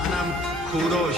منم کوروش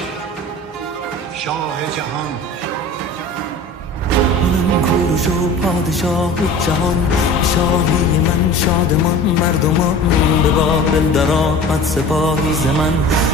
شاه جهان، من کوروش و پادشاه جهان، شاهی من شادمان مردمان. به بابل در آمد سپاهی ز من،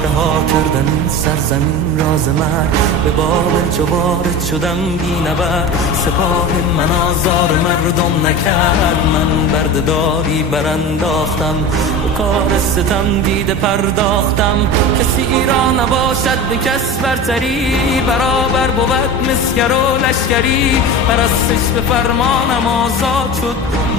رها کردن این سرزمین راز مرگ. به بابل چو وارد شدم بی نبرد، سپاه من آزار مردم نکرد. من برده‌داری برانداختم، به کار ستم دیده پرداختم. کسی را نباشد به کس برتری، برابر بود مسگر و لشکری. پرستش به فرمانم آزاد شد،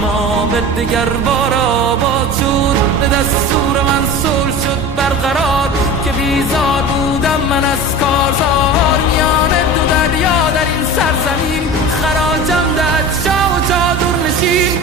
معابد دگر بار آباد شد. به دستور من صلح شد برقرار، که بیزار بودم من از کارزار. میان دو دریا در این سرزمین، خراجم دهد شاه و چادر نشین.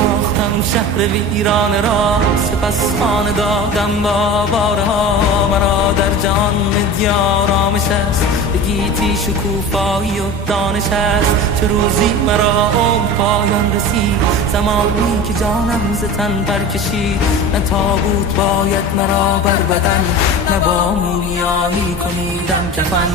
ساختم شهر ویران را، سپس خانه دادم با بارها. مرا در جهان مدیار آرامش است، به گیتی شکوفایی و دانش است. چه روزی مرا عمر پایان رسید، زمانی که جانم ز تن برکشید. نه تابوت باید مرا بر بدن، نه با مومیایی کنیدم کفن.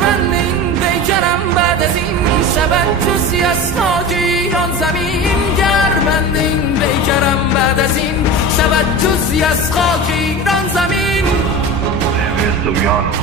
بند این بیکرم بعد از این، شود جزی از خاک ایران زمین. بند این بیکرم بعد از این، شود جزی از خاک ایران زمین. Estudianos,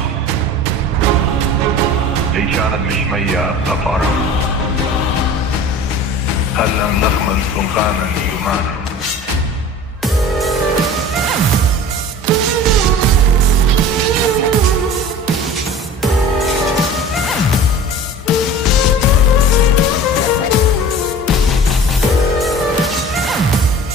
هي كانت مش مية سفارة، هلا نخمل سلطانا يمانا.